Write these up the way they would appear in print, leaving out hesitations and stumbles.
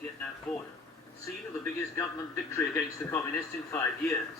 Vietnam border, scene of the biggest government victory against the communists in 5 years.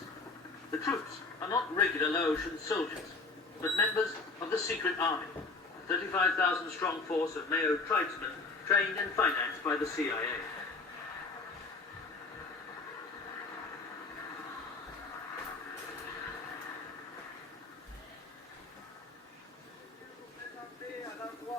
The troops are not regular Laotian soldiers, but members of the secret army, a 35,000 strong force of Mao tribesmen trained and financed by the CIA.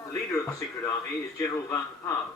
The leader of the secret army is General Vang Pao,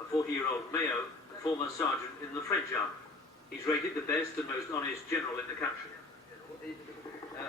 a 40-year-old Mao and former sergeant in the French army. He's rated the best and most honest general in the country.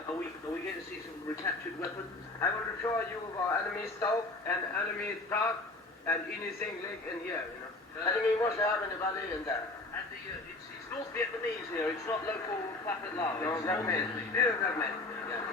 Are we going to see some recaptured weapons? I will show you enemy stuff and enemy truck and anything like in here, you know. Enemy must have in the valley and there. And it's North Vietnamese here, it's not local Pathet Lao. No, government. Real government. Yeah.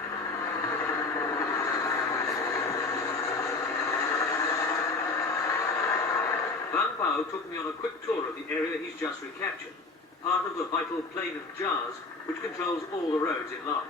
Vang Pao took me on a quick tour of the area he's just recaptured, part of the vital plain of Jars which controls all the roads in Laos.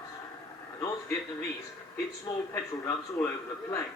The North Vietnamese hid small petrol dumps all over the plain.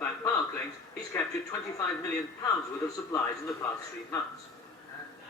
Vang Pao claims he's captured £25 million worth of supplies in the past 3 months.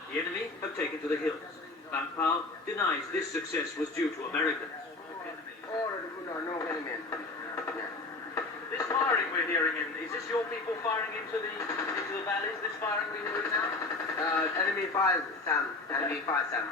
The enemy have taken to the hills. Vang Pao denies this success was due to Americans. No enemy. This firing we're hearing is this your people firing into the valleys, this firing we're hearing now? Enemy fire some. Enemy fire some.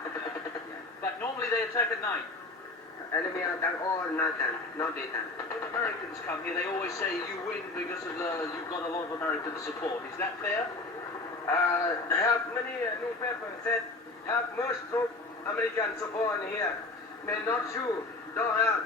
But normally they attack at night. Enemy attack all night time, not daytime. When Americans come here, they always say you win because of you've got a lot of American support. Is that fair? Have many newspapers said have most troop American support in here. May not sure, don't have.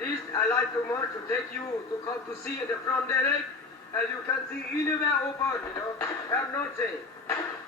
This I like too much to take you to come to see the front direct, as you can see anywhere open, you know. Have not say.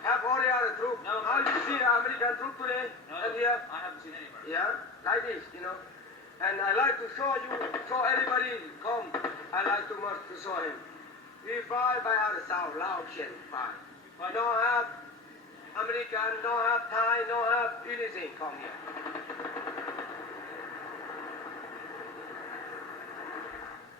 Have all the other troops. No. How you see American troop today? No, And here? I haven't seen any American. Yeah, like this, you know. And I like to show you, show everybody come. I like too much to show him. We fly by our south, Laotian fly. Don't have American, don't have Thai, don't have anything come here.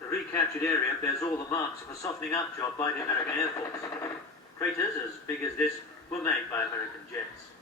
The recaptured area bears all the marks of a softening up job by the American Air Force. Craters as big as this were made by American jets.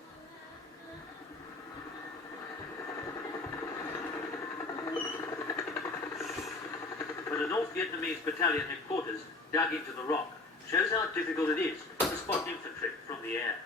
But a North Vietnamese battalion headquarters dug into the rock shows how difficult it is to spot infantry from the air.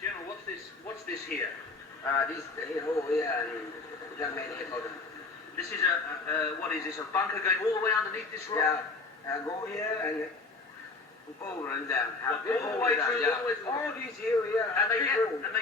General, what's this here? This hole here and German headquarters. This is what is this, a bunker going all the way underneath this rock? Yeah, go here and over and down. All the way through, all the way through. All these here, And they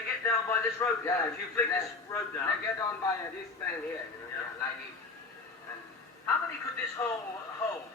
get down by this road. Yeah, if you flick this road down. They get on by this man here, you know, Yeah. like this. And How many could this hole hold?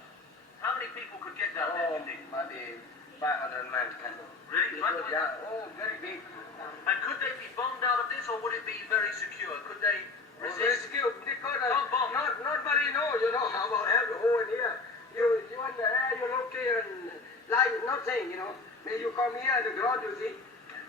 How many people could get down there, you think? maybe 500 men can do. Really? Yeah, very big. And could they be bombed out of this, or would it be very secure? Could they resist? Rescue, because Bomb. nobody know, you know, how about have the hole in here. You in the air, you look here and like nothing, you know. When you come here at the ground, you see,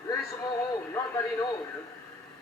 very small hole, nobody know. You know?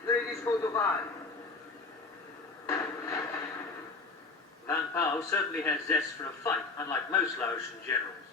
Very difficult to find. Vang Pao certainly has zest for a fight, unlike most Laotian generals.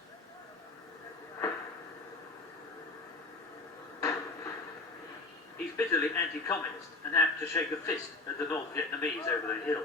He's bitterly anti-communist and apt to shake a fist at the North Vietnamese over the hill.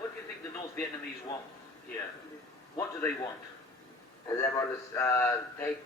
What do you think the North Vietnamese want here? What do they want? And they want to take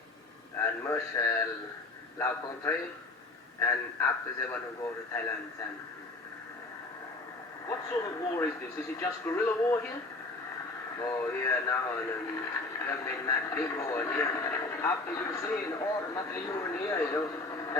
and merge Lao country, and after they want to go to Thailand. And What sort of war is this? Is it just guerrilla war here? go here now and government not big war here. After you see in all the material in here, you know,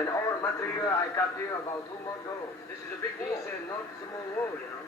and all the material I got here about 2 months ago. This is a big war. This is not small war, you know.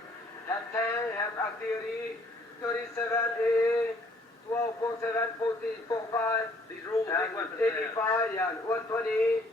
Have tank, have artillery, 37A, 12.7, 40, 45. These are all the big And weapons 85, yeah, 120,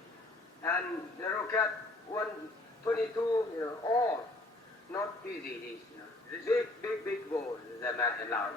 and the rocket 122, you know, all. Not easy, this, you know. Big war, the American Lao.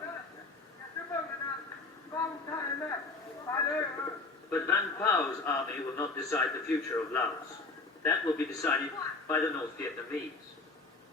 But Vang Pao's army will not decide the future of Laos. That will be decided by the North Vietnamese.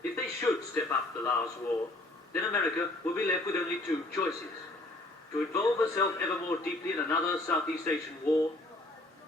If they should step up the Laos war, then America will be left with only 2 choices. to involve herself ever more deeply in another Southeast Asian war,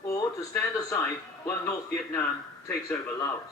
or to stand aside while North Vietnam takes over Laos.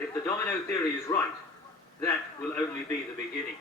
If the domino theory is right, that will only be the beginning.